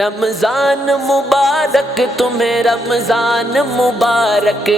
رمضان مبارک تمہیں رمضان مبارک،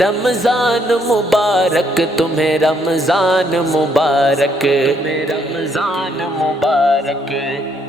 رمضان مبارک تمہیں رمضان مبارک، رمضان مبارک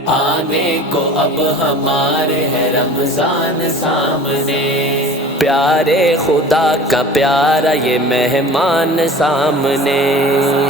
آنے کو اب ہمارے ہے رمضان سامنے، پیارے خدا کا پیارا یہ مہمان سامنے،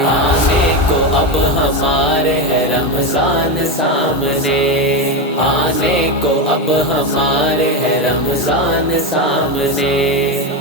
آنے کو اب ہمارے ہے رمضان سامنے، آنے کو اب ہمارے ہے رمضان سامنے،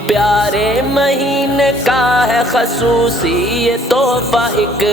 پیارے مہینے کا ہے خصوصی یہ تحفہ ایک،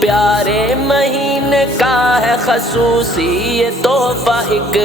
پیارے مہینے کا ہے خصوصی یہ تحفہ ایک،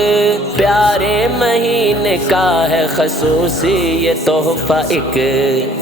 پیارے مہینے کا ہے خصوصی یہ تحفہ ایک،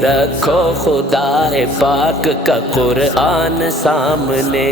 رکھو خدا پاک کا قرآن سامنے،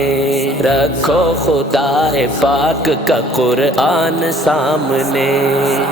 رکھو خدا پاک کا قرآن سامنے،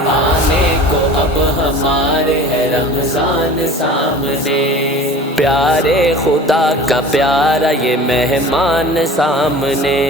آنے کو اب ہمارے ہے رمضان سامنے، پیارے خدا کا پیارا یہ مہمان سامنے،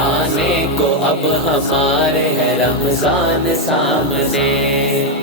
آنے کو اب ہمارے ہے رمضان سامنے،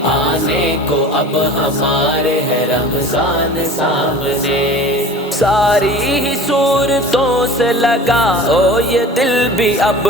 آنے کو اب ہمارے ہے رمضان سامنے، ساری ہی صورتوں سے لگاؤ یہ دل بھی اب،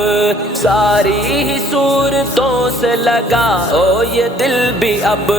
ساری ہی صورتوں سے لگاؤ یہ دل بھی اب،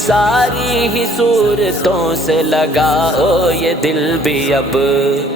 ساری ہی صورتوں سے لگاؤ یہ دل بھی اب،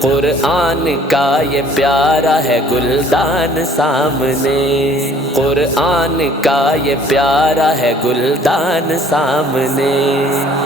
قرآن کا یہ پیارا ہے گلدان سامنے، قرآن کا یہ پیارا ہے گلدان سامنے،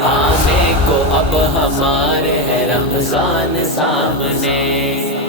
آنے کو اب ہمارے ہے رمضان سامنے،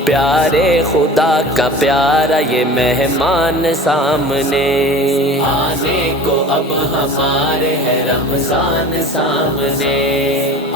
پیارے خدا کا پیارا یہ مہمان سامنے، آنے کو اب ہمارے ہے رمضان سامنے،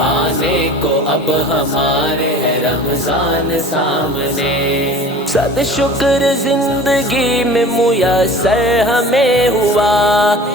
آنے کو اب ہمارے ہے رمضان سامنے، صد شکر زندگی میں میسر ہمیں ہوا،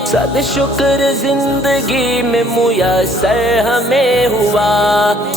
صد شکر زندگی میں میسر ہمیں ہوا،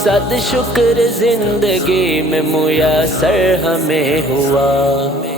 صد شکر زندگی میں میسر ہمیں ہوا،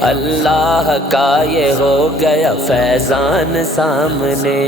اللہ کا یہ ہو گیا فیضان سامنے،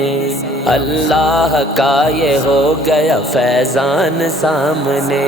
اللہ کا یہ ہو گیا فیضان سامنے،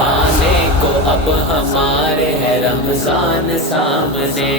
آنے کو اب ہمارے ہے رمضان سامنے،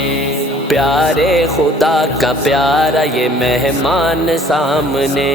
پیارے خدا کا پیارا یہ مہمان سامنے،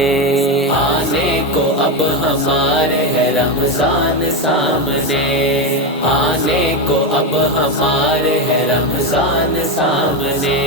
آنے کو اب ہمارے ہے رمضان سامنے، آنے کو اب ہمارے ہے رمضان سامنے،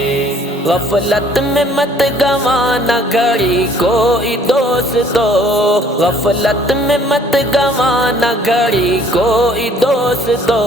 غفلت میں مت گوانا گھڑی کوئی دوستو، غفلت میں مت گوانا گھڑی کوئی دوستو،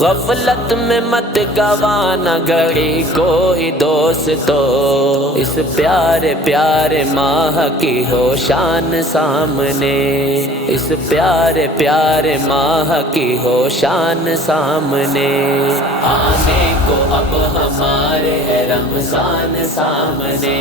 غفلت میں مت گوانا گھڑی کوئی دوستو، اس پیارے پیارے ماہ کی ہو شان سامنے، اس پیارے پیارے ماہ کی ہو شان سامنے، آنے کو اب ہمارے ہے رمضان سامنے،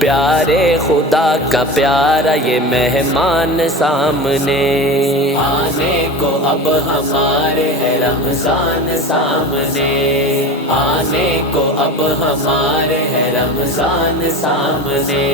پیارے خدا کا پیارا یہ مہمان سامنے، آنے کو اب ہمارے ہے رمضان سامنے، آنے کو اب ہمارے ہے رمضان سامنے،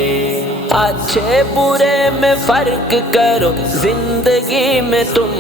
اچھے برے میں فرق کرو زندگی میں تم،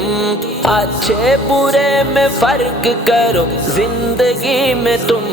اچھے برے میں فرق کرو زندگی میں تم،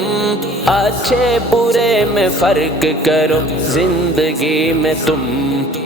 اچھے برے میں فرق کرو زندگی میں تم،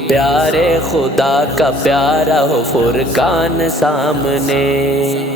پیارے خدا کا پیارا ہو فرقان سامنے،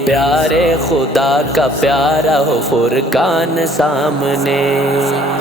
پیارے خدا کا پیارا ہو فرقان سامنے،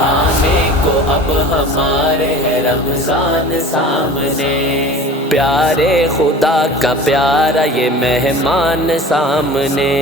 آنے کو اب ہمارے ہے رمضان سامنے، پیارے خدا کا پیارا یہ مہمان سامنے،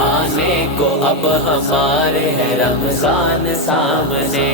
آنے کو اب ہمارے ہے رمضان سامنے،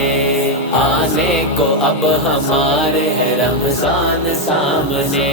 آنے کو اب ہمارے ہے رمضان سامنے،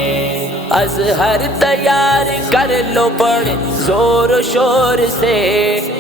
ازہر تیار کر لو بڑے زور و شور سے،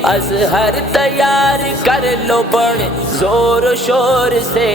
ازہر تیار کر لو بڑے زور و شور سے،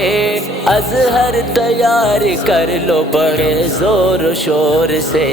ازہر تیار کر لو بڑے زور و شور سے،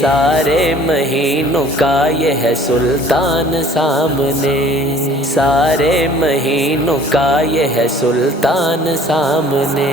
سارے مہینوں کا یہ ہے سلطان سامنے، سارے مہینوں کا یہ ہے سلطان سامنے،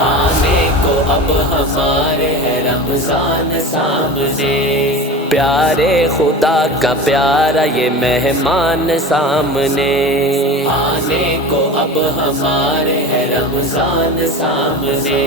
آنے کو اب ہمارے ہے رمضان سامنے، پیارے خدا کا پیارا یہ مہمان سامنے، آنے کو اب ہمارے ہے رمضان سامنے،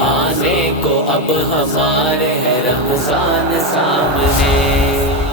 آنے کو اب ہمارے ہے رمضان سامنے۔